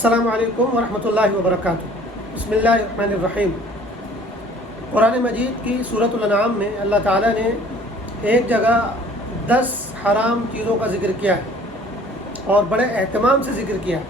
السلام علیکم ورحمۃ اللہ وبرکاتہ۔ بسم اللہ الرحمن الرحیم۔ قرآن مجید کی سورۃ الانعام میں اللہ تعالیٰ نے ایک جگہ 10 حرام چیزوں کا ذکر کیا ہے اور بڑے اہتمام سے ذکر کیا ہے،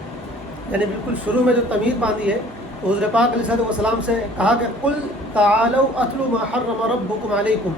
یعنی بالکل شروع میں جو تمیز باندھی ہے تو حضور پاک علیہ الصلوۃ والسلام سے کہا کہ قل تعالوا اتلوا ما حرم ربکم علیکم،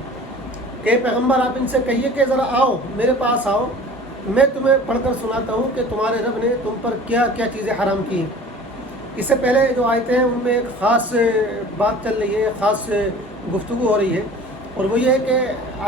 کہ پیغمبر آپ ان سے کہیے کہ ذرا آؤ میرے پاس آؤ، میں تمہیں پڑھ کر سناتا ہوں کہ تمہارے رب نے تم پر کیا کیا چیزیں حرام کی ہیں۔ اس سے پہلے جو آیتیں ہیں ان میں ایک خاص بات چل رہی ہے، خاص گفتگو ہو رہی ہے، اور وہ یہ ہے کہ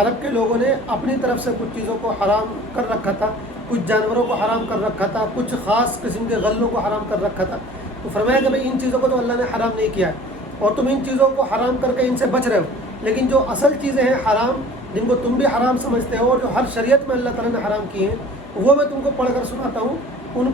عرب کے لوگوں نے اپنی طرف سے کچھ چیزوں کو حرام کر رکھا تھا، کچھ جانوروں کو حرام کر رکھا تھا، کچھ خاص قسم کے غلوں کو حرام کر رکھا تھا۔ تو فرمایا کہ بھائی ان چیزوں کو تو اللہ نے حرام نہیں کیا ہے اور تم ان چیزوں کو حرام کر کے ان سے بچ رہے ہو، لیکن جو اصل چیزیں ہیں حرام، جن کو تم بھی حرام سمجھتے ہو اور جو ہر شریعت میں اللہ تعالیٰ نے حرام کی ہیں، وہ میں تم کو پڑھ کر سناتا ہوں۔ ان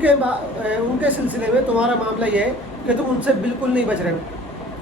کے سلسلے میں تمہارا معاملہ یہ ہے کہ تم ان سے بالکل نہیں بچ رہے ہو،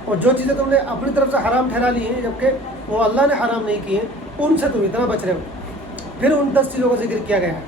اور جو چیزیں تم نے اپنی طرف سے حرام ٹھہرا لی ہیں جبکہ وہ اللہ نے حرام نہیں کی ہیں، ان سے تم اتنا بچ رہے ہو۔ پھر ان 10 چیزوں کا ذکر کیا گیا ہے،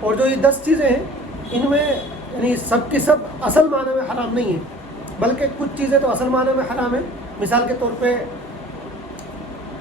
اور جو یہ 10 چیزیں ہیں ان میں یعنی سب کی سب اصل معنی میں حرام نہیں ہیں، بلکہ کچھ چیزیں تو اصل معنی میں حرام ہیں۔ مثال کے طور پہ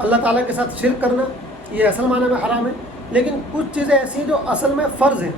اللہ تعالیٰ کے ساتھ شرک کرنا، یہ اصل معنی میں حرام ہے، لیکن کچھ چیزیں ایسی ہیں جو اصل میں فرض ہیں،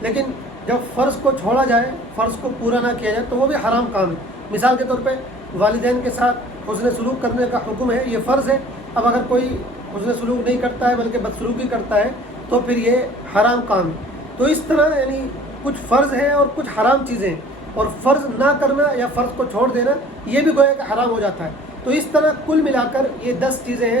لیکن جب فرض کو چھوڑا جائے، فرض کو پورا نہ کیا جائے تو وہ بھی حرام کام ہے۔ مثال کے طور پہ والدین کے ساتھ حسن سلوک کرنے کا حکم ہے، یہ فرض ہے، اب اگر کوئی حسن سلوک نہیں کرتا ہے بلکہ بدسلوکی کرتا ہے تو پھر یہ حرام کام ہے۔ تو اس طرح یعنی کچھ فرض ہیں اور کچھ حرام چیزیں ہیں، اور فرض نہ کرنا یا فرض کو چھوڑ دینا یہ بھی گویا کہ حرام ہو جاتا ہے۔ تو اس طرح کل ملا کر یہ 10 چیزیں ہیں،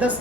10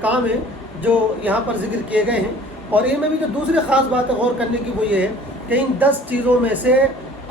کام ہیں جو یہاں پر ذکر کیے گئے ہیں، اور ان میں بھی جو دوسری خاص بات ہے غور کرنے کی وہ یہ ہے کہ ان 10 چیزوں میں سے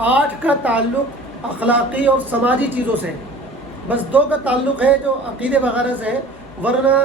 8 کا تعلق اخلاقی اور سماجی چیزوں سے ہے، بس 2 کا تعلق ہے جو عقیدے وغیرہ سے ہے، ورنہ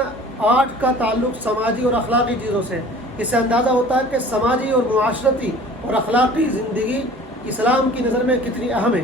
8 کا تعلق سماجی اور اخلاقی چیزوں سے ہے۔ اس سے اندازہ ہوتا ہے کہ سماجی اور معاشرتی اور اخلاقی زندگی اسلام کی نظر میں کتنی اہم ہے۔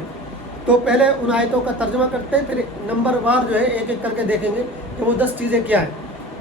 تو پہلے ان آیتوں کا ترجمہ کرتے ہیں، پھر نمبر وار جو ہے ایک ایک کر کے دیکھیں گے کہ وہ 10 چیزیں کیا ہیں۔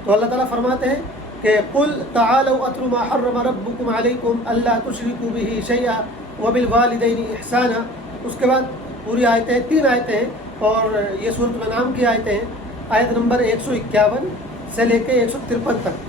تو اللہ تعالیٰ فرماتے ہیں کہ قل تعالوا اتلوا ما حرم ربکم علیکم الا تشرکوا بہ شیئا وبالوالدین احسانا۔ اس کے بعد پوری آیتیں 3 آیتیں ہیں، اور یہ سورۃ الانعام کی آیتیں ہیں، آیت نمبر 151 سے لے کے 153 تک۔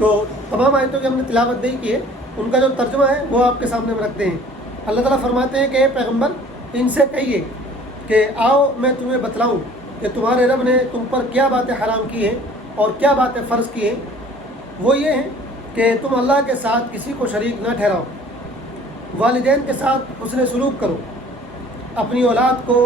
تو تمام آیتوں کی ہم نے تلاوت نہیں کی ہے، ان کا جو ترجمہ ہے وہ آپ کے سامنے ہم رکھتے ہیں۔ اللہ تعالیٰ فرماتے ہیں کہ اے پیغمبر ان سے کہیے کہ آؤ میں تمہیں بتلاؤں کہ تمہارے رب نے تم پر کیا باتیں حرام کی ہیں اور کیا باتیں فرض کی ہیں۔ وہ یہ ہیں کہ تم اللہ کے ساتھ کسی کو شریک نہ ٹھہراؤ، والدین کے ساتھ حسن سلوک کرو، اپنی اولاد کو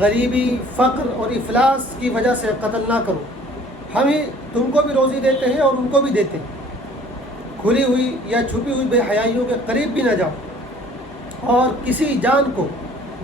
غریبی، فقر اور افلاس کی وجہ سے قتل نہ کرو، ہم ہی تم کو بھی روزی دیتے ہیں اور ان کو بھی دیتے ہیں، کھلی ہوئی یا چھپی ہوئی بے حیائیوں کے قریب بھی نہ جاؤ، اور کسی جان کو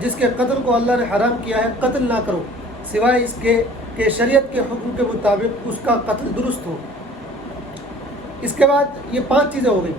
جس کے قتل کو اللہ نے حرام کیا ہے قتل نہ کرو، سوائے اس کے کہ شریعت کے حکم کے مطابق اس کا قتل درست ہو۔ اس کے بعد یہ 5 چیزیں ہو گئی۔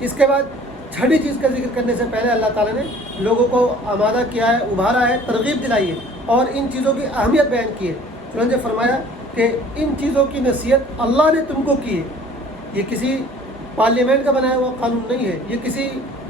اس کے بعد 6ٹھی چیز کا ذکر کرنے سے پہلے اللہ تعالیٰ نے لوگوں کو آمادہ کیا ہے، ابھارا ہے، ترغیب دلائی ہے اور ان چیزوں کی اہمیت بیان کی ہے۔ چنانچہ فرمایا کہ ان چیزوں کی نصیحت اللہ نے تم کو کی ہے، یہ کسی پارلیمنٹ کا بنایا ہوا قانون نہیں ہے، یہ کسی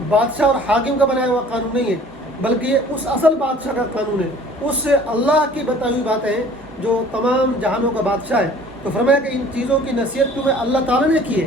بادشاہ اور حاکم کا بنایا ہوا قانون نہیں ہے، بلکہ یہ اس اصل بادشاہ کا قانون ہے، اس سے اللہ کی بتائی ہوئی باتیں ہیں جو تمام جہانوں کا بادشاہ ہے۔ تو فرمایا کہ ان چیزوں کی نصیحت تمہیں اللہ تعالیٰ نے کی ہے،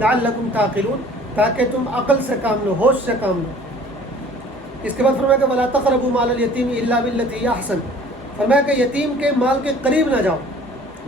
لعلکم تعقلون، تاکہ تم عقل سے کام لو، ہوش سے کام لو۔ اس کے بعد فرمایا کہ ولا تقربوا مال الیتیم الا بالتی احسن، فرمایا کہ یتیم کے مال کے قریب نہ جاؤ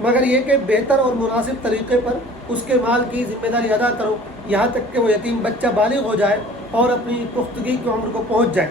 مگر یہ کہ بہتر اور مناسب طریقے پر اس کے مال کی ذمہ داری ادا کرو، یہاں تک کہ وہ یتیم بچہ بالغ ہو جائے اور اپنی پختگی کی عمر کو پہنچ جائے۔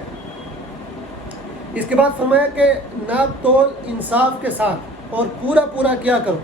اس کے بعد فرمایا کہ ناپ تول انصاف کے ساتھ اور پورا پورا کیا کرو،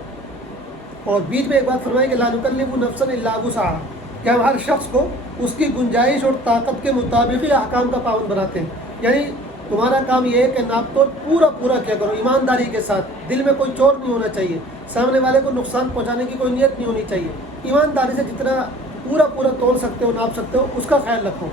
اور بیچ میں ایک بات فرمائی کہ لا نکلف نفسا الا وسعها، کہ ہم ہر شخص کو اس کی گنجائش اور طاقت کے مطابق ہی احکام کا پابند بناتے ہیں، یعنی تمہارا کام یہ ہے کہ ناپ تول پورا پورا کیا کرو، ایمانداری کے ساتھ، دل میں کوئی چور نہیں ہونا چاہیے، سامنے والے کو نقصان پہنچانے کی کوئی نیت نہیں ہونی چاہیے، ایمانداری سے جتنا پورا پورا تول سکتے ہو، ناپ سکتے ہو، اس کا خیال رکھو۔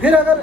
پھر اگر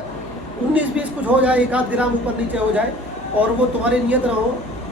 19-20 کچھ ہو جائے، 1 گرام اوپر نیچے ہو جائے اور وہ تمہاری نیت نہ ہو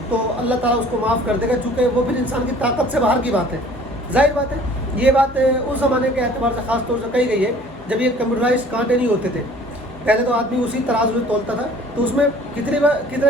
تو اللہ تعالیٰ اس کو معاف کر دے گا، چونکہ وہ پھر انسان کی طاقت سے باہر کی بات ہے۔ ظاہر بات ہے یہ بات اس زمانے کے اعتبار سے خاص طور سے کہی گئی ہے جب یہ کمپیوٹرائز کانٹے نہیں ہوتے تھے، پہلے تو آدمی اسی ترازو میں تولتا تھا، تو اس میں کتنے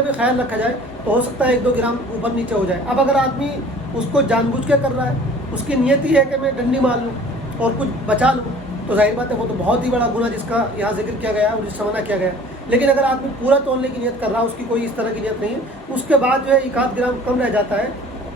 بھی خیال رکھا جائے تو ہو سکتا ہے 1-2 گرام اوپر نیچے ہو جائے۔ اب اگر آدمی اس کو جان بوجھ کے کر رہا ہے، اس کی نیت ہی ہے کہ میں ڈنڈی مار لوں اور کچھ بچا لوں، تو ظاہر بات ہے وہ تو بہت ہی بڑا گناہ جس کا یہاں ذکر کیا گیا اور جس سے منع کیا گیا۔ لیکن اگر آدمی پورا تولنے کی نیت کر رہا ہے، اس کی کوئی اس طرح کی نیت نہیں ہے، اس کے بعد جو ہے 1-8 گرام کم رہ جاتا ہے،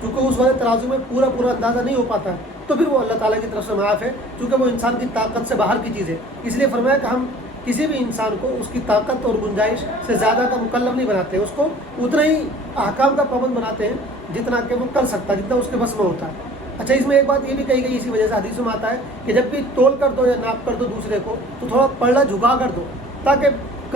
کیونکہ اس والے ترازو میں پورا اندازہ نہیں ہو پاتا ہے، تو پھر وہ اللہ تعالیٰ کی طرف سے معاف ہے، کیونکہ وہ انسان کی طاقت سے باہر کی چیز ہے۔ اس لیے فرمایا کہ ہم کسی بھی انسان کو اس کی طاقت اور گنجائش سے زیادہ کا مکلف نہیں بناتے، اس کو اتنا ہی احکام کا پابند بناتے ہیں جتنا کہ وہ کر سکتا ہے، جتنا اس کے بس میں ہوتا ہے۔ اچھا، اس میں ایک بات یہ بھی کہی گئی، اسی وجہ سے حدیثوں میں آتا ہے کہ جب بھی تول کر دو یا ناپ کر دو دوسرے کو، تو تھوڑا پلڑا جھکا کر دو، تاکہ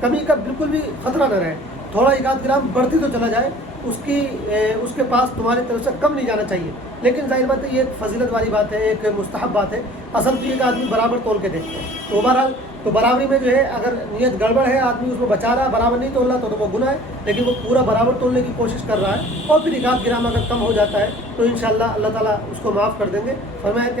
کمی کا بالکل بھی خطرہ نہ رہے۔ تھوڑا 1-8 گرام بڑھتی تو چلا جائے، اس کے پاس تمہاری طرف سے کم نہیں جانا چاہیے۔ لیکن ظاہر بات ہے یہ ایک فضیلت والی بات ہے، ایک مستحب بات ہے، اصل تو یہ کہ آدمی برابر تول کے دیکھتے ہیں۔ تو بہرحال تو برابری میں جو ہے اگر نیت گڑبڑ ہے، آدمی اس کو بچا رہا ہے، برابر نہیں تول رہا تو وہ گناہ ہے، لیکن وہ پورا برابر تولنے کی کوشش کر رہا ہے، اور پھر 1-8 گرام اگر کم ہو جاتا ہے تو انشاءاللہ اللہ تعالیٰ اس کو معاف کر دیں گے۔ فرمایا کہ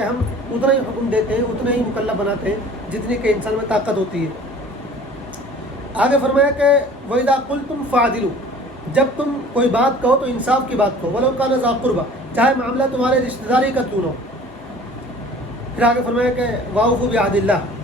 ہم اتنا ہی حکم دیتے ہیں، اتنا ہی مکلف بناتے ہیں جتنی کہ انسان میں طاقت ہوتی ہے۔ آگے فرمایا کہ وَإِذَا قُلْتُمْ فَعْدِلُوا، جب تم کوئی بات کہو تو انصاف کی بات کہو، وَلَوْ كَانَ ذَا قُرْبَىٰ، چاہے معاملہ تمہارے رشتہ داری کا کیوں نہ ہو۔ پھر آگے فرمایا کہ وَأَوْفُوا بِعَهْدِ اللَّهِ،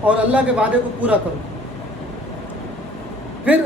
اور اللہ کے وعدے کو پورا کرو۔ پھر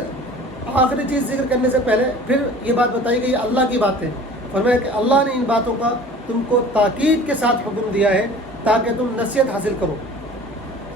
آخری چیز ذکر کرنے سے پہلے پھر یہ بات بتائی گئی اللہ کی باتیں، فرمایا کہ اللہ نے ان باتوں کا تم کو تاکید کے ساتھ حکم دیا ہے تاکہ تم نصیحت حاصل کرو۔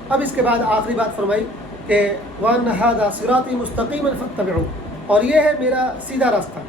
اب اس کے بعد آخری بات فرمائی کہ وَأَنَّ هَٰذَا صِرَاطِي مُسْتَقِيمًا فَاتَّبِعُوهُ، اور یہ ہے میرا سیدھا راستہ،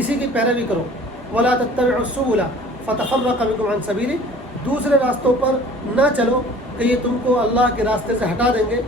اسی کی پیروی کرو۔ وَلَا تَتَّبِعُوا السُّبُلَ فَتَفَرَّقَ بِكُمْ عَن سَبِيلِهِ، دوسرے راستوں پر نہ چلو کہ یہ تم کو اللہ کے راستے سے ہٹا دیں گے۔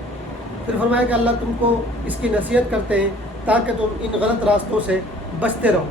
پھر فرمایا کہ اللہ تم کو اس کی نصیحت کرتے ہیں تاکہ تم ان غلط راستوں سے بچتے رہو۔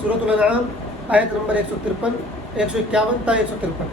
سورۃ الانعام آیت نمبر 153، 151 تا 153۔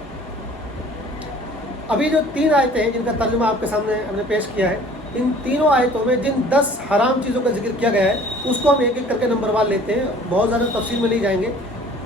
ابھی جو 3 آیتیں ہیں جن کا ترجمہ آپ کے سامنے ہم نے پیش کیا ہے، ان تینوں آیتوں میں جن 10 حرام چیزوں کا ذکر کیا گیا ہے اس کو ہم ایک ایک کر کے نمبر وار لیتے ہیں، بہت زیادہ تفصیل میں نہیں جائیں گے۔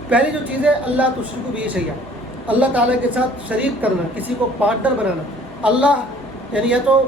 پہلی جو چیز ہے اللہ تشرکوا بہ شیئا، اللہ تعالیٰ کے ساتھ شریک کرنا، کسی کو پارٹنر بنانا۔ اللہ یعنی یا تو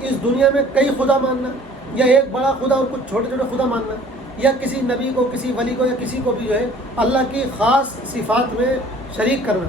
اس دنیا میں کئی خدا ماننا، یا ایک بڑا خدا اور کچھ چھوٹے چھوٹے خدا ماننا، یا کسی نبی کو، کسی ولی کو، یا کسی کو بھی جو ہے اللہ کی خاص صفات میں شریک کرنا۔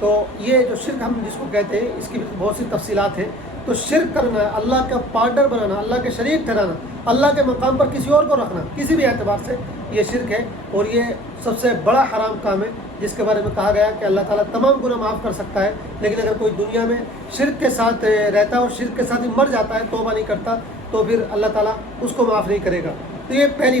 تو یہ جو شرک ہم جس کو کہتے ہیں اس کی بہت سی تفصیلات ہیں۔ تو شرک کرنا، اللہ کا پارٹنر بنانا، اللہ کے شریک ٹھہرانا، اللہ کے مقام پر کسی اور کو رکھنا، کسی بھی اعتبار سے یہ شرک ہے، اور یہ سب سے بڑا حرام کام ہے جس کے بارے میں کہا گیا کہ اللہ تعالیٰ تمام گناہ معاف کر سکتا ہے، لیکن اگر کوئی دنیا میں شرک کے ساتھ رہتا ہے اور شرک کے ساتھ ہی مر جاتا ہے، توبہ نہیں کرتا، تو پھر اللہ تعالیٰ اس کو معاف نہیں کرے گا۔ تو یہ پہلی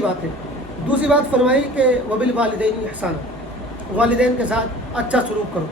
بات ہے۔ دوسری بات فرمائی کہ وبالوالدین احسانا، والدین کے ساتھ اچھا سلوک کرو۔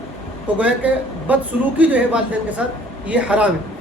تو گویا کہ بدسلوکی جو ہے والدین کے ساتھ یہ حرام ہے۔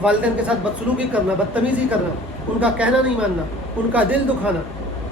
والدین کے ساتھ بدسلوکی کرنا، بدتمیزی کرنا، ان کا کہنا نہیں ماننا، ان کا دل دکھانا،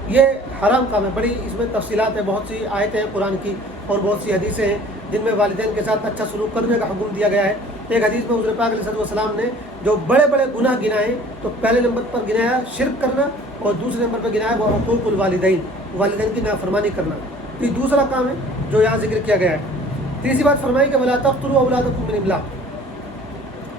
یہ حرام کام ہے۔ بڑی اس میں تفصیلات ہیں، بہت سی آیتیں ہیں قرآن کی اور بہت سی حدیثیں ہیں جن میں والدین کے ساتھ اچھا سلوک کرنے کا حکم دیا گیا ہے۔ ایک حدیث میں حضور پاک علیہ السلام نے جو بڑے بڑے گناہ گنائے تو پہلے نمبر پر گنایا شرک کرنا، اور دوسرے نمبر پر گنایا وہ حقوق الوالدین، والدین کی نافرمانی کرنا۔ تو یہ دوسرا کام ہے جو یہاں ذکر کیا گیا ہے۔ تیسری بات فرمائی کہ ولا تقتلوا اولادکم من املاق،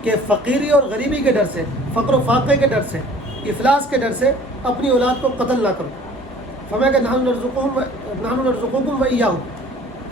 کہ فقیری اور غریبی کے ڈر سے، فقر و فاقے کے ڈر سے، افلاس کے ڈر سے اپنی اولاد کو قتل نہ کرو۔ فرمایا کہ نحن نرزقکم وإیاہم،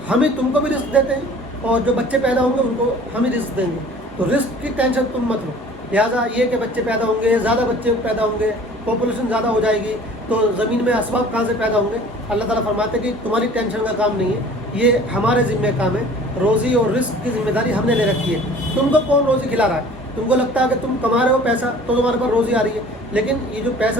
ہم ہی تم کو بھی رزق دیتے ہیں اور جو بچے پیدا ہوں گے ان کو ہم ہی رزق دیں گے، تو رزق کی ٹینشن تم مت لو۔ لہٰذا یہ کہ بچے پیدا ہوں گے، زیادہ بچے پیدا ہوں گے، پاپولیشن زیادہ ہو جائے گی تو زمین میں اسباب کہاں سے پیدا ہوں گے؟ اللہ تعالیٰ فرماتے ہیں کہ تمہاری ٹینشن کا کام نہیں ہے، یہ ہمارے ذمہ کام ہے، روزی اور رزق کی ذمہ داری ہم نے لے رکھی ہے۔ تم کو کون روزی کھلا رہا ہے؟ تم کو لگتا ہے کہ تم کما رہے ہو پیسہ تو تمہارے پاس روزی آ رہی ہے، لیکن یہ جو پیسہ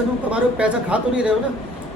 تم کما رہے ہو پیسہ کھا تو نہیں رہے ہو نا،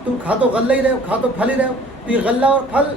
تم کھا تو غلہ ہی رہے ہو، کھا تو پھل ہی رہے ہو۔ تو یہ غلہ اور پھل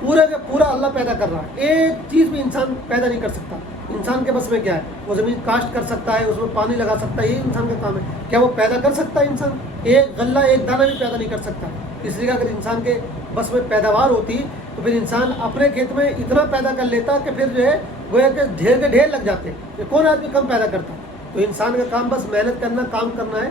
پورا کا پورا اللہ پیدا کر رہا ہے، ایک چیز بھی انسان پیدا نہیں کر سکتا۔ انسان کے بس میں کیا ہے؟ وہ زمین کاشت کر سکتا ہے، اس میں پانی لگا سکتا ہے، یہ انسان کا کام ہے۔ کیا وہ پیدا کر سکتا ہے انسان؟ ایک غلہ ایک دانہ بھی پیدا نہیں کر سکتا۔ اس لیے اگر انسان کے بس میں پیداوار ہوتی تو پھر انسان اپنے کھیت میں اتنا پیدا کر لیتا کہ پھر جو ہے گویا کہ ڈھیر کے ڈھیر لگ جاتے، یہ کون آدمی کم پیدا کرتا؟ تو انسان کا کام بس محنت کرنا، کام کرنا ہے،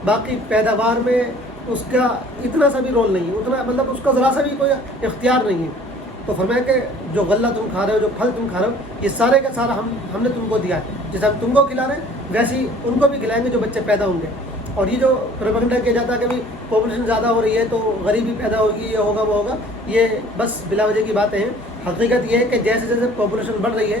باقی پیداوار میں اس کا اتنا سا بھی رول نہیں ہے، اتنا مطلب اس کا ذرا سا بھی کوئی اختیار نہیں ہے۔ تو فرمایا کہ جو غلہ تم کھا رہے ہو، جو پھل تم کھا رہے ہو، یہ سارے کا سارا ہم نے تم کو دیا ہے. جیسے ہم تم کو کھلا رہے ہیں ویسے ہی ان کو بھی کھلائیں گے جو بچے پیدا ہوں گے. اور یہ جو پروپیگنڈا کیا جاتا ہے کہ بھائی پاپولیشن زیادہ ہو رہی ہے تو غریبی پیدا ہوگی، یہ ہوگا وہ ہوگا، یہ بس بلا وجہ کی باتیں ہیں. حقیقت یہ ہے کہ جیسے جیسے پاپولیشن بڑھ رہی ہے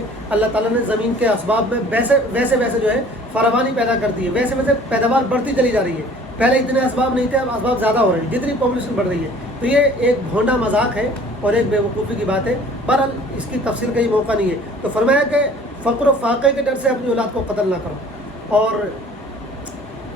اللہ تعالیٰ نے زمین کے اسباب میں ویسے جو ہے فراوانی پیدا کرتی ہے، ویسے پیداوار بڑھتی چلی جا رہی ہے. پہلے اتنے اسباب نہیں تھے، اب اسباب زیادہ ہو رہے ہیں جتنی پاپولیشن بڑھ رہی ہے. تو یہ ایک بھونڈا مذاق ہے اور ایک بے وقوفی کی بات ہے. بہرحال اس کی تفصیل کا ہی موقع نہیں ہے. تو فرمایا کہ فقر و فاقے کے ڈر سے اپنی اولاد کو قتل نہ کرو. اور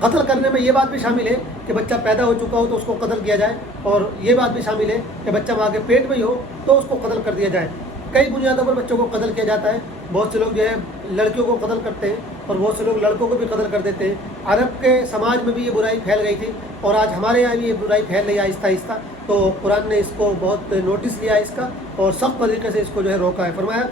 قتل کرنے میں یہ بات بھی شامل ہے کہ بچہ پیدا ہو چکا ہو تو اس کو قتل کیا جائے، اور یہ بات بھی شامل ہے کہ بچہ ماں کے پیٹ میں ہی ہو تو اس کو قتل کر دیا جائے. کئی بنیادوں پر بچوں کو قتل کیا جاتا ہے. بہت سے لوگ جو ہے لڑکیوں کو قتل کرتے ہیں اور بہت سے لوگ لڑکوں کو بھی قتل کر دیتے ہیں. عرب کے سماج میں بھی یہ برائی پھیل گئی تھی اور آج ہمارے یہاں بھی یہ برائی پھیل رہی ہے آہستہ آہستہ. تو قرآن نے اس کو بہت نوٹس لیا ہے اس کا اور سخت طریقے سے اس کو جو ہے روکا ہے. فرمایا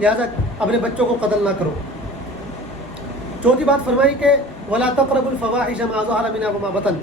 لہٰذا اپنے بچوں کو قتل نہ کرو. چوتھی بات فرمائی کہ ولا تقربوا الفواحش ما ظهر منها وما بطن،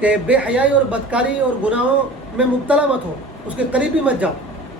کہ بے حیائی اور بدکاری اور گناہوں میں مبتلا مت ہو، اس کے قریب بھی مت جاؤ.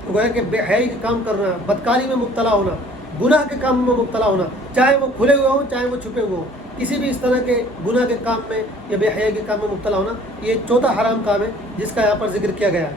تو گویا کہ بے حیائی کے کام کرنا، بدکاری میں مبتلا ہونا، گناہ کے کام میں مبتلا ہونا، چاہے وہ کھلے ہوئے ہوں چاہے وہ چھپے ہوئے ہوں، کسی بھی اس طرح کے گناہ کے کام میں یا بے حیائی کے کام میں مبتلا ہونا، یہ چوتھا حرام کام ہے جس کا یہاں پر ذکر کیا گیا ہے.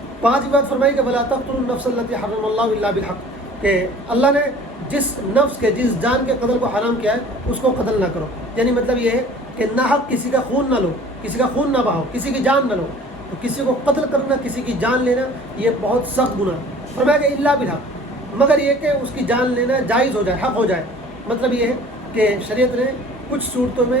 پانچویں بات فرمائی کہ ولا تقتلوا النفس التي حرم الله الا بالحق، کہ اللہ نے جس نفس کے جس جان کے قتل کو حرام کیا ہے اس کو قتل نہ کرو. یعنی مطلب یہ ہے کہ ناحق کسی کا خون نہ لو، کسی کا خون نہ بہاؤ، کسی کی جان نہ لو. تو کسی کو قتل کرنا، کسی کی جان لینا یہ بہت سخت گناہ ہے. فرمایا کہ الا بالحق، مگر یہ کہ اس کی جان لینا جائز ہو جائے، حق ہو جائے. مطلب یہ ہے کہ شریعت نے کچھ صورتوں میں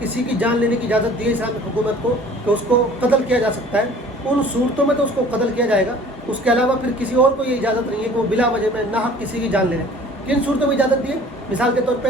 کسی کی جان لینے کی اجازت دی ہے اسلامی حکومت کو کہ اس کو قتل کیا جا سکتا ہے. ان صورتوں میں تو اس کو قتل کیا جائے گا، اس کے علاوہ پھر کسی اور کو یہ اجازت نہیں ہے کہ وہ بلا وجہ میں ناحق کسی کی جان لے لیں. کن صورتوں میں اجازت دی ہے؟ مثال کے طور پہ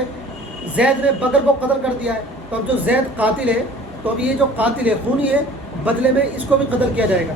زید نے بکر کو قتل کر دیا ہے، تو اب جو زید قاتل ہے تو اب یہ جو قاتل ہے خونی ہے، بدلے میں اس کو بھی قتل کیا جائے گا.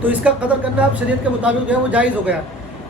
تو اس کا قتل کرنا اب شریعت کے مطابق جو ہے وہ جائز ہو گیا.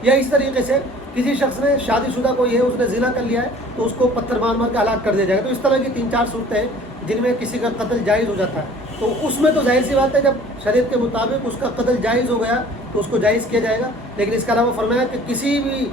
یا اس طریقے سے کسی شخص نے شادی شدہ کوئی ہے، اس نے زنا کر لیا ہے تو اس کو پتھر مار مار کے ہلاک کر دیا جائے گا. تو اس طرح کی 3-4 صورتیں ہیں جن میں کسی کا قتل جائز ہو جاتا ہے. تو اس میں تو ظاہر سی بات ہے جب شریعت کے مطابق اس کا قتل جائز ہو گیا تو اس کو جائز کیا جائے گا. لیکن اس کے علاوہ فرمایا کہ کسی بھی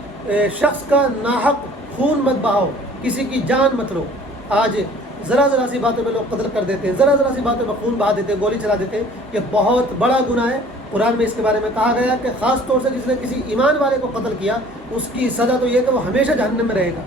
شخص کا ناحق خون مت بہاؤ، کسی کی جان مت لو. آج ذرا سی باتوں میں لوگ قتل کر دیتے ہیں، ذرا سی باتوں میں خون بہا دیتے ہیں، گولی چلا دیتے ہیں. یہ بہت بڑا گناہ ہے. قرآن میں اس کے بارے میں کہا گیا کہ خاص طور سے جس نے کسی ایمان والے کو قتل کیا اس کی سزا تو یہ کہ وہ ہمیشہ جہنم میں رہے گا.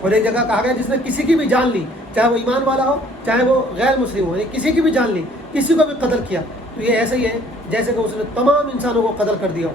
اور ایک جگہ کہا گیا جس نے کسی کی بھی جان لی، چاہے وہ ایمان والا ہو چاہے وہ غیر مسلم ہو، کسی کی بھی جان لی، کسی کو بھی قتل کیا تو یہ ایسے ہی ہے جیسے کہ اس نے تمام انسانوں کو قتل کر دیا ہو.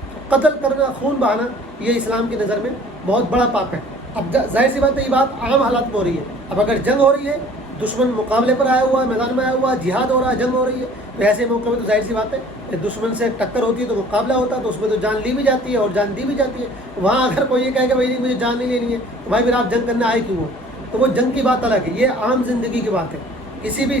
قتل کرنا، خون بہانا، یہ اسلام کی نظر میں بہت بڑا پاپ ہے. اب ظاہر سی بات ہے یہ بات عام حالات میں ہو رہی ہے. اب اگر جنگ ہو رہی ہے، دشمن مقابلے پر آیا ہوا ہے، میدان میں آیا ہوا ہے، جہاد ہو رہا ہے، جنگ ہو رہی ہے، تو ایسے موقع میں تو ظاہر سی بات ہے کہ دشمن سے ٹکر ہوتی ہے تو مقابلہ ہوتا ہے، تو اس میں تو جان لی بھی جاتی ہے اور جان دی بھی جاتی ہے. وہاں اگر کوئی یہ کہے کہ بھائی مجھے جان نہیں لینی ہے تو بھائی پھر آپ جنگ کرنے آئے کیوں ہو؟ تو وہ جنگ کی بات الگ ہے، یہ عام زندگی کی بات ہے. کسی بھی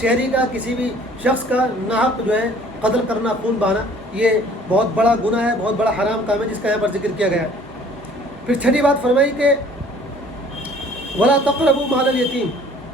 شہری کا، کسی بھی شخص کا ناحق جو ہے قتل کرنا، خون بہانا، یہ بہت بڑا گناہ ہے، بہت بڑا حرام کام ہے جس کا یہاں پر ذکر کیا گیا ہے. پھر چھٹی بات فرمائی کہ ولا تقربوا مال الیتیم،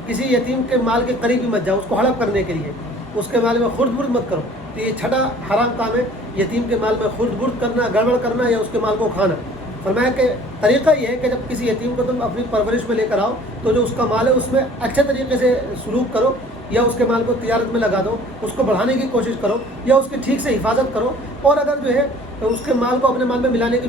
کسی یتیم کے مال کے قریب ہی مت جاؤ اس کو ہڑپ کرنے کے لیے، اس کے مال میں خرد برد مت کرو. تو یہ چھٹا حرام کام ہے، یتیم کے مال میں خرد برد کرنا، گڑبڑ کرنا یا اس کے مال کو کھانا. فرمایا کہ طریقہ یہ ہے کہ جب کسی یتیم کو تم اپنی پرورش میں لے کر آؤ تو جو اس کا مال ہے اس میں اچھے طریقے سے سلوک کرو، یا اس کے مال کو تجارت میں لگا دو، اس کو بڑھانے کی کوشش کرو، یا اس کی ٹھیک سے حفاظت کرو. اور اگر جو ہے تو اس کے مال کو اپنے مال میں ملانے کی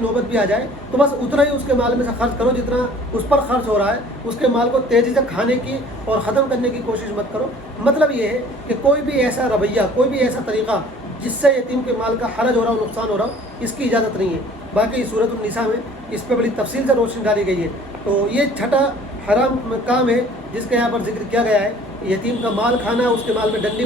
نوبت بھی آ جائے تو بس اتنا ہی اس کے مال میں سے خرچ کرو جتنا اس پر خرچ ہو رہا ہے. اس کے مال کو تیزی سے کھانے کی اور ختم کرنے کی کوشش مت کرو. مطلب یہ ہے کہ کوئی بھی ایسا رویہ، کوئی بھی ایسا طریقہ جس سے یتیم کے مال کا حرج ہو رہا ہو، نقصان ہو رہا ہو، اس کی اجازت نہیں ہے. باقی سورۃ النساء میں اس پہ بڑی تفصیل سے روشنی ڈالی گئی ہے. تو یہ چھٹا حرام کام ہے جس کا یہاں پر ذکر کیا گیا ہے. یتیم کا مال کھانا، اس کے مال میں ڈنڈی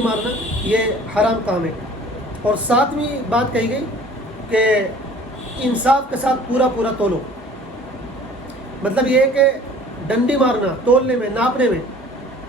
مارنا، یہ حرام کام ہے. اور ساتویں بات کہی گئی کہ انصاف کے ساتھ پورا تولو. مطلب یہ ہے کہ ڈنڈی مارنا، تولنے میں، ناپنے میں،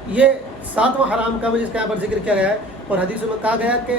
یہ ساتواں حرام کام ہے جس کا یہاں پر ذکر کیا گیا ہے. اور حدیثوں میں کہا گیا کہ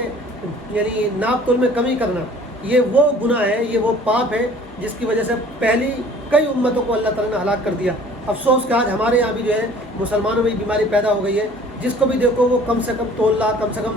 یعنی ناپ تول میں کمی کرنا یہ وہ گناہ ہے، یہ وہ پاپ ہے جس کی وجہ سے پہلی کئی امتوں کو اللہ تعالیٰ نے ہلاک کر دیا. افسوس کہ آج ہمارے یہاں بھی جو ہے مسلمانوں میں بیماری پیدا ہو گئی ہے جس کو بھی دیکھو وہ کم سے کم تولنا، کم سے کم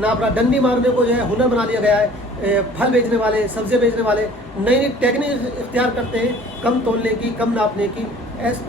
ناپنا، ڈنڈی مارنے کو جو ہے ہنر بنا لیا گیا ہے۔ پھل بیچنے والے، سبزی بیچنے والے نئی نئی ٹیکنیک اختیار کرتے ہیں کم تولنے کی، کم ناپنے کی۔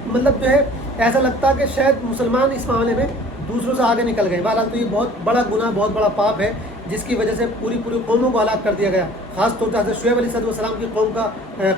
مطلب جو ہے ایسا لگتا ہے کہ شاید مسلمان اس معاملے میں دوسروں سے آگے نکل گئے۔ بہرحال تو یہ بہت بڑا گناہ، بہت بڑا پاپ ہے، جس کی وجہ سے پوری قوموں کو ہلاک کر دیا گیا۔ خاص طور سے حضرت شعیب علیہ السلام کی قوم کا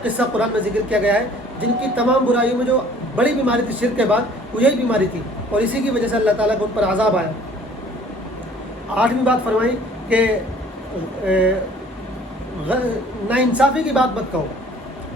قصہ قرآن میں ذکر کیا گیا ہے، جن کی تمام برائیوں میں جو بڑی بیماری تھی شرک کے بعد، وہ یہی بیماری تھی، اور اسی کی وجہ سے اللہ تعالیٰ کو ان پر عذاب آیا۔ 8ویں بات فرمائی کہ ناانصافی کی بات مت کہو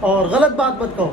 اور غلط بات مت کہو۔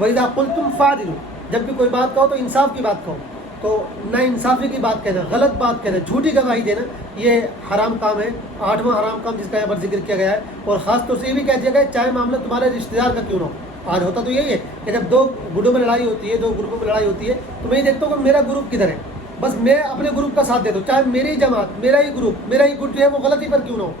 وَإِذَا قُلْتُمْ فَاعْدِلُوا، جب بھی کوئی بات کہو تو انصاف کی بات کہو۔ تو ناانصافی کی بات کہنا، غلط بات کہنا، جھوٹی گواہی دینا، یہ حرام کام ہے، 8واں حرام کام جس کا یہاں پر ذکر کیا گیا ہے۔ اور خاص طور سے یہ بھی کہہ دیا گیا ہے چاہے معاملہ تمہارے رشتہ دار کا کیوں نہ ہو۔ آج ہوتا تو یہی ہے کہ جب دو گروہوں میں لڑائی ہوتی ہے، دو گروپوں میں لڑائی ہوتی ہے، تو میں یہ دیکھتا ہوں کہ میرا گروپ کدھر ہے، بس میں اپنے گروپ کا ساتھ دیتا ہوں، چاہے میری جماعت، میرا ہی گروپ، میرا ہی گٹ جو ہے وہ غلطی پر کیوں نہ ہو،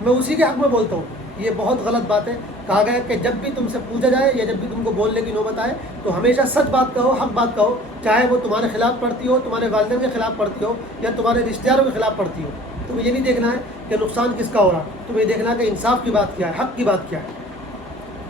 میں اسی کے حق میں بولتا ہوں۔ یہ بہت غلط بات ہے۔ کہا گیا کہ جب بھی تم سے پوچھا جائے یا جب بھی تم کو بولنے کی نوبت آئے تو ہمیشہ سچ بات کہو، حق بات کہو، چاہے وہ تمہارے خلاف پڑتی ہو، تمہارے والدین کے خلاف پڑتی ہو یا تمہارے رشتہ داروں کے خلاف پڑتی ہو۔ تمہیں یہ نہیں دیکھنا ہے کہ نقصان کس کا ہو رہا، تمہیں دیکھنا ہے کہ انصاف کی بات کیا ہے، حق کی بات کیا ہے۔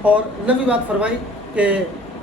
اور 9ویں بات فرمائی کہ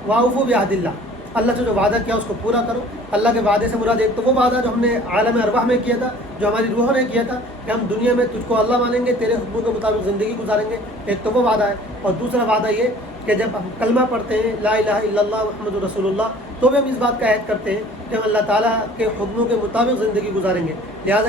وَأَوْفُوا بِعَهْدِ اللَّهِ، اللہ سے جو وعدہ کیا اس کو پورا کرو۔ اللہ کے وعدے سے مراد ایک تو وہ وعدہ جو ہم نے عالم ارواح میں کیا تھا، جو ہماری روحوں نے کیا تھا کہ ہم دنیا میں تجھ کو اللہ مانیں گے، تیرے حکموں کے مطابق زندگی گزاریں گے، ایک تو وہ وعدہ ہے۔ اور دوسرا وعدہ یہ کہ جب ہم کلمہ پڑھتے ہیں لا الہ الا اللہ محمد رسول اللہ، تو بھی ہم اس بات کا عہد کرتے ہیں کہ ہم اللہ تعالیٰ کے حکموں کے مطابق زندگی گزاریں گے، لہٰذا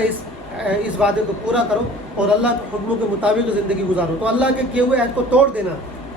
اس وعدے کو پورا کرو اور اللہ کے حکموں کے مطابق زندگی گزارو۔ تو اللہ کے کیے ہوئے عہد کو توڑ دینا،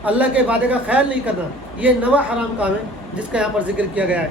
اللہ کے وعدے کا خیال نہیں کرنا، یہ 9واں حرام کام ہے جس کا یہاں پر ذکر کیا گیا ہے۔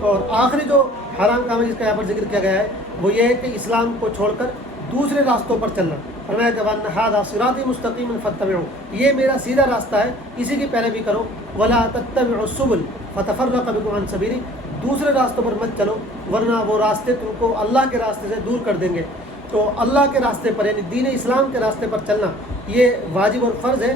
اور آخری جو حرام کام ہے جس کا یہاں پر ذکر کیا گیا ہے وہ یہ ہے کہ اسلام کو چھوڑ کر دوسرے راستوں پر چلنا۔ فرمایا کہ وَأَنَّ هَٰذَا صِرَاطِي مُسْتَقِيمًا فَاتَّبِعُوهُ، یہ میرا سیدھا راستہ ہے، اسی کی پیروی کرو۔ وَلَا تَتَّبِعُوا السُّبُلَ فَتَفَرَّقَ بِكُمْ عَن سَبِيلِهِ، دوسرے راستوں پر مت چلو ورنہ وہ راستے تم کو اللہ کے راستے سے دور کر دیں گے۔ تو اللہ کے راستے پر یعنی دین اسلام کے راستے پر چلنا یہ واجب اور فرض ہے،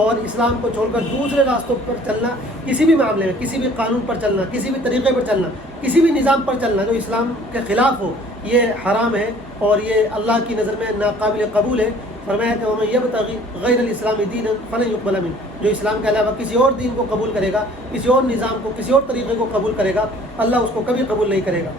اور اسلام کو چھوڑ کر دوسرے راستوں پر چلنا، کسی بھی معاملے میں، کسی بھی قانون پر چلنا، کسی بھی طریقے پر چلنا، کسی بھی نظام پر چلنا جو اسلام کے خلاف ہو، یہ حرام ہے اور یہ اللہ کی نظر میں ناقابل قبول ہے۔ فرمایا کہ وَمَن يَبْتَغِ غَيْرَ الْإِسْلَامِ دِينًا فَلَن يُقْبَلَ مِنْهُ، جو اسلام کے علاوہ کسی اور دین کو قبول کرے گا، کسی اور نظام کو، کسی اور طریقے کو قبول کرے گا، اللہ اس کو کبھی قبول نہیں کرے گا۔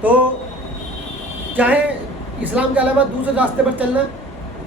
تو چاہے اسلام کے علاوہ دوسرے راستے پر چلنا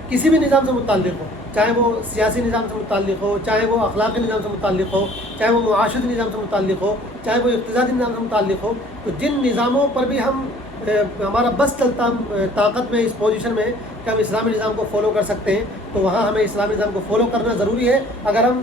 کسی بھی نظام سے متعلق ہو، چاہے وہ سیاسی نظام سے متعلق ہو، چاہے وہ اخلاقی نظام سے متعلق ہو، چاہے وہ معاشرتی نظام سے متعلق ہو، چاہے وہ اقتصادی نظام سے متعلق ہو، تو جن نظاموں پر بھی ہمارا بس چلتا، طاقت میں اس پوزیشن میں کہ ہم اسلامی نظام کو فالو کر سکتے ہیں، تو وہاں ہمیں اسلامی نظام کو فالو کرنا ضروری ہے۔ اگر ہم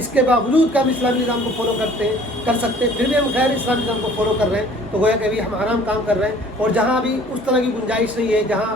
اس کے باوجود کہ ہم اسلامی نظام کو فالو کر سکتے ہیں، پھر بھی ہم غیر اسلامی نظام کو فالو کر رہے ہیں، تو گویا کہ ابھی ہم حرام کام کر رہے ہیں۔ اور جہاں ابھی اس طرح کی گنجائش نہیں ہے، جہاں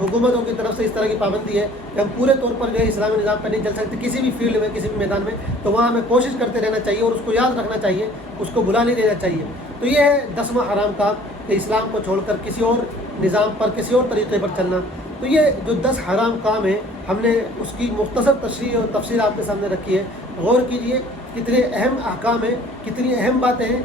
حکومتوں کی طرف سے اس طرح کی پابندی ہے کہ ہم پورے طور پر جو ہے اسلامی نظام پہ نہیں چل سکتے کسی بھی فیلڈ میں، کسی بھی میدان میں، تو وہاں ہمیں کوشش کرتے رہنا چاہیے اور اس کو یاد رکھنا چاہیے، اس کو بھلا نہیں دینا چاہیے۔ تو یہ ہے 10واں حرام کام کہ اسلام کو چھوڑ کر کسی اور نظام پر، کسی اور طریقے پر چلنا۔ تو یہ جو 10 حرام کام ہیں، ہم نے اس کی مختصر تشریح اور تفصیل آپ کے سامنے رکھی ہے۔ غور کیجئے کتنے اہم احکام ہیں، کتنی اہم باتیں ہیں۔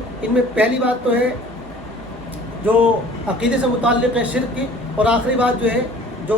ان میں پہلی بات تو ہے جو عقیدے سے متعلق ہے شرک کی، اور آخری بات جو ہے جو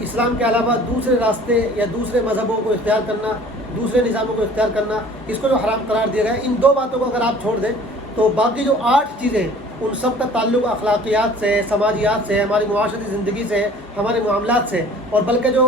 اسلام کے علاوہ دوسرے راستے یا دوسرے مذہبوں کو اختیار کرنا، دوسرے نظاموں کو اختیار کرنا، اس کو جو حرام قرار دیا گیا ہے۔ ان 2 باتوں کو اگر آپ چھوڑ دیں تو باقی جو 8 چیزیں ہیں ان سب کا تعلق اخلاقیات سے، سماجیات سے، ہماری معاشرتی زندگی سے، ہمارے معاملات سے، اور بلکہ جو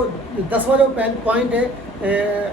10واں جو پوائنٹ ہے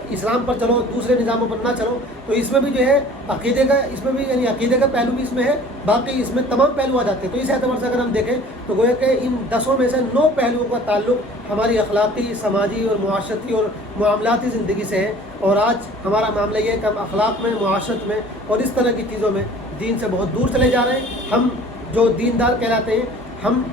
اسلام پر چلو، دوسرے نظاموں پر نہ چلو، تو اس میں بھی جو ہے عقیدے کا، اس میں بھی یعنی عقیدے کا پہلو بھی اس میں ہے، باقی اس میں تمام پہلو آ جاتے ہیں۔ تو اس اعتبار سے اگر ہم دیکھیں تو گویا کہ ان 10 میں سے 9 پہلوؤں کا تعلق ہماری اخلاقی، سماجی اور معاشرتی اور معاملاتی زندگی سے ہے۔ اور آج ہمارا معاملہ یہ ہے کہ ہم اخلاق میں، معاشرت میں اور اس طرح کی چیزوں میں دین سے بہت دور چلے جا رہے ہیں۔ ہم جو دیندار کہلاتے ہیں، ہم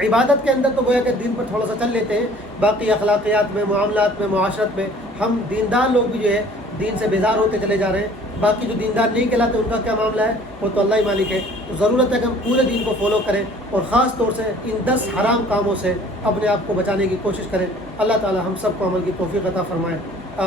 عبادت کے اندر تو گویا کہ دین پر تھوڑا سا چل لیتے ہیں، باقی اخلاقیات میں، معاملات میں، معاشرت میں ہم دیندار لوگ بھی جو ہے دین سے بیزار ہوتے چلے جا رہے ہیں۔ باقی جو دیندار نہیں کہلاتے ان کا کیا معاملہ ہے وہ تو اللہ ہی مالک ہے۔ تو ضرورت ہے کہ ہم پورے دین کو فالو کریں اور خاص طور سے ان 10 حرام کاموں سے اپنے آپ کو بچانے کی کوشش کریں۔ اللہ تعالی ہم سب کو عمل کی توفیق عطا فرمائے،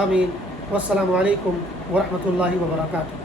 آمین۔ والسلام علیکم ورحمۃ اللہ وبرکاتہ۔